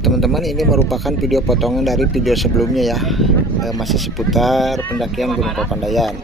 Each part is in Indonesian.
teman-teman, ini merupakan video potongan dari video sebelumnya ya, masih seputar pendakian Gunung Papandayan.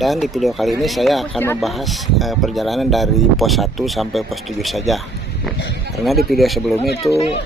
Dan di video kali ini saya akan membahas perjalanan dari pos 1 sampai pos 7 saja. Karena di video sebelumnya itu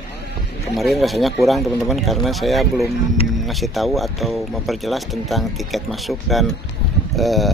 kemarin rasanya kurang teman-teman, karena saya belum ngasih tahu atau memperjelas tentang tiket masuk dan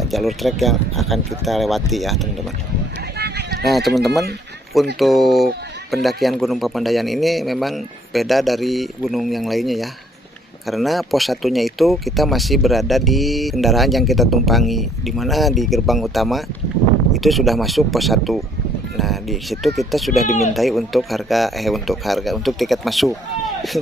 jalur trek yang akan kita lewati ya teman-teman. Nah teman-teman, untuk pendakian Gunung Papandayan ini memang beda dari gunung yang lainnya ya. Karena pos satunya itu kita masih berada di kendaraan yang kita tumpangi, dimana di gerbang utama itu sudah masuk pos 1. Nah di situ kita sudah dimintai untuk untuk tiket masuk.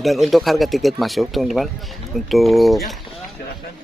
Dan untuk harga tiket masuk teman-teman, untuk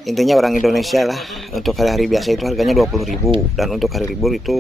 intinya orang Indonesia lah, untuk hari-hari biasa itu harganya 20.000, dan untuk hari libur itu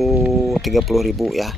30.000 ya.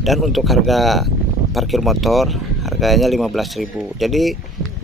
Dan untuk harga parkir motor harganya 15.000. Jadi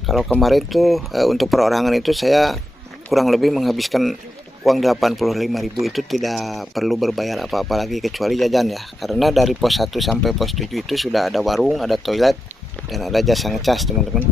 kalau kemarin tuh untuk perorangan itu saya kurang lebih menghabiskan uang 85.000, itu tidak perlu berbayar apa-apa lagi kecuali jajan ya. Karena dari pos 1 sampai pos 7 itu sudah ada warung, ada toilet, dan ada jasa ngecas teman-teman.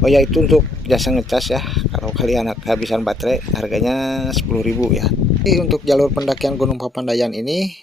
Oh ya, itu untuk jasa ngecas ya. Kalau kalian kehabisan baterai harganya 10.000 ya. Jadi untuk jalur pendakian Gunung Papandayan ini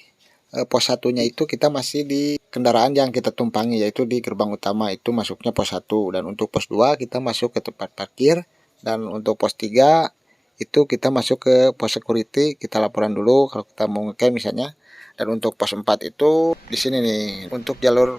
pos satunya itu kita masih di kendaraan yang kita tumpangi, yaitu di gerbang utama itu masuknya pos 1, dan untuk pos 2 kita masuk ke tempat parkir, dan untuk pos 3 itu kita masuk ke pos security, kita laporan dulu kalau kita mau ngecamp misalnya. Dan untuk pos 4 itu di sini nih, untuk jalur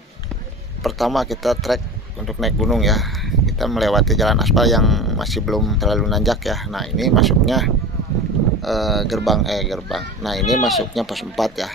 pertama kita trek untuk naik gunung ya, kita melewati jalan aspal yang masih belum terlalu nanjak ya. Nah ini masuknya gerbang. Nah ini masuknya pos 4 ya.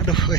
Aduh,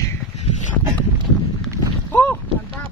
mantap.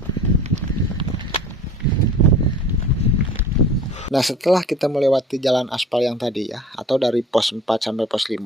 Nah setelah kita melewati jalan aspal yang tadi ya, atau dari pos 4 sampai pos 5,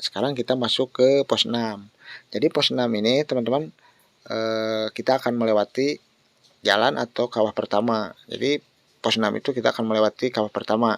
sekarang kita masuk ke pos 6. Jadi pos 6 ini teman-teman, kita akan melewati jalan atau kawah pertama. Jadi pos 6 itu kita akan melewati kawah pertama.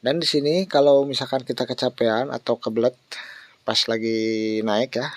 Dan di sini kalau misalkan kita kecapean atau kebelet pas lagi naik ya,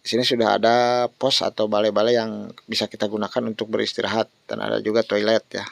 di sini sudah ada pos atau balai-balai yang bisa kita gunakan untuk beristirahat, dan ada juga toilet ya.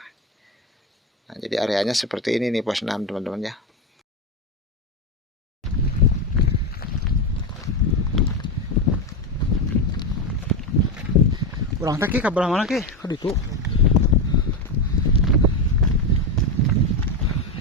Nah, jadi areanya seperti ini nih pos 6 teman-teman ya. Urang teh ki kabelah mana ki? Ka ditu.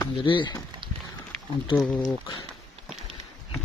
Nah, jadi untuk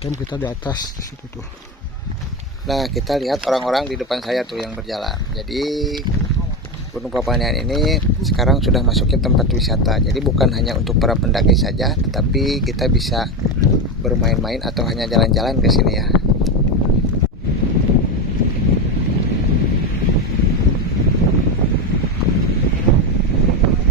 camp kita di atas di situ tuh. Nah kita lihat orang-orang di depan saya tuh yang berjalan. Jadi Gunung Papandayan ini sekarang sudah masuk ke tempat wisata. Jadi bukan hanya untuk para pendaki saja, tetapi kita bisa bermain-main atau hanya jalan-jalan ke sini ya.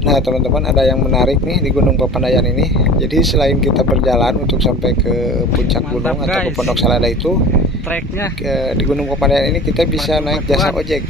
Nah teman-teman, ada yang menarik nih di Gunung Papandayan ini. Jadi selain kita berjalan untuk sampai ke puncak gunung atau ke Pondok Salada itu, Treknya di Gunung Papandayan ini kita bisa naik jasa ojek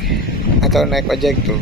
atau naik ojek tuh.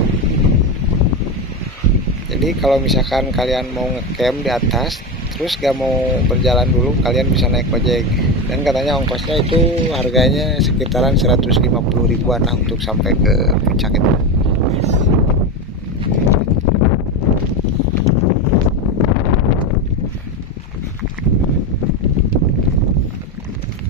Jadi kalau misalkan kalian mau ngecamp di atas terus gak mau berjalan dulu, kalian bisa naik ojek. Dan katanya ongkosnya itu harganya sekitaran 150.000-an lah untuk sampai ke puncak itu.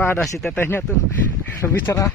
wah ada si tetehnya tuh lebih cerah.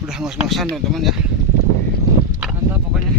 Udah ngos-ngosan teman-teman ya. Mantap pokoknya.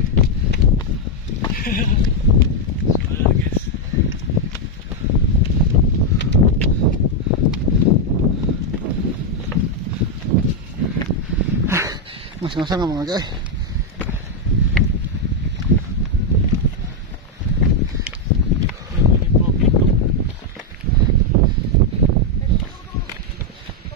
Ngos-ngosan ngomong aja.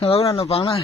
Lalu numpang nah.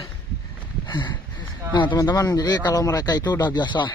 Nah teman-teman, jadi kalau mereka itu udah biasa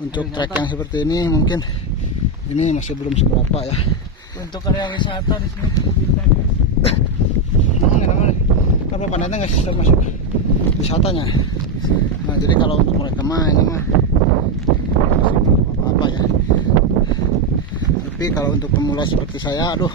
untuk trek yang seperti ini, mungkin ini masih belum seberapa ya. Untuk area wisata di sini Kalau panennya nggak sudah masuk wisatanya. Nah jadi kalau untuk mereka mah ini mah masih belum apa-apa ya. Tapi kalau untuk pemula seperti saya, aduh,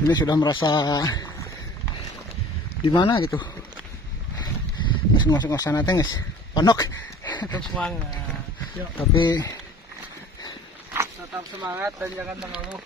ini sudah merasa di mana gitu. Masuk sana teh guys, pondok. semangat. Yuk, Tapi tetap semangat dan jangan mengeluh.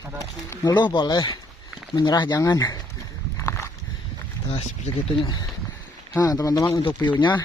Hadapi. ngeluh boleh, menyerah jangan. Nah seperti gitunya. Nah teman-teman, untuk view-nya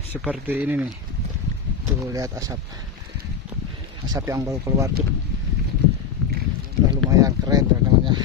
seperti ini nih. Tuh lihat asap yang baru keluar tuh. Udah lumayan keren teman-temannya.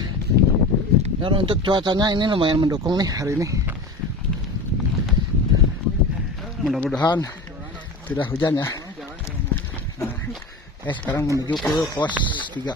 Dan untuk cuacanya ini lumayan mendukung nih hari ini. Mudah-mudahan tidak hujan ya. Nah, saya sekarang menuju ke pos 3.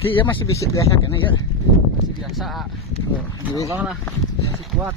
Ki, ya masih biasa kan ya? Masih biasa. Oh, jadi, Allah lah, masih kuat.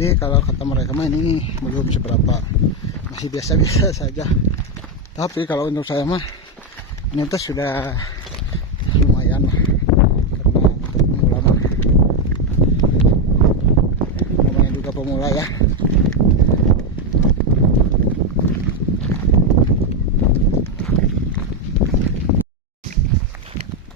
jadi kalau kata mereka mah ini belum seberapa, masih biasa-biasa saja. Tapi kalau untuk saya mah ini tuh sudah lumayan lah. Karena untuk pemula mah namanya juga pemula ya.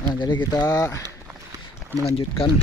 Nah jadi kita melanjutkan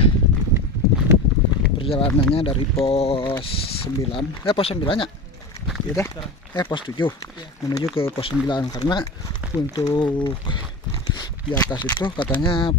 perjalanannya dari pos 9, pos 9 ya? Iya dah. Pos 7 menuju ke pos 9, karena untuk di atas itu katanya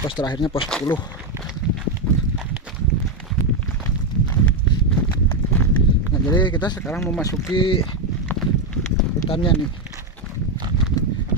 pos terakhirnya pos 10. Nah jadi kita sekarang memasuki hutannya nih.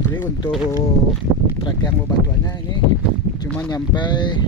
Jadi untuk trek yang bebatuannya ini cuma nyampe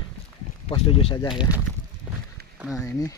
pos 7 saja ya. Nah ini,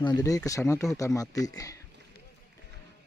nah jadi ke sana tuh hutan mati.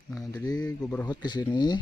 Nah jadi gue berhut ke sini,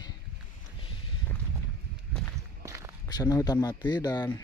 ke sana hutan mati. Dan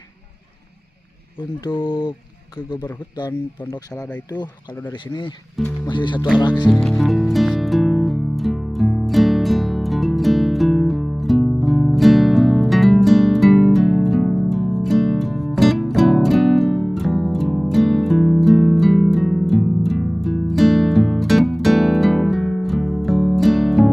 untuk ke Goberhut dan Pondok Salada itu kalau dari sini masih satu arah ke sini.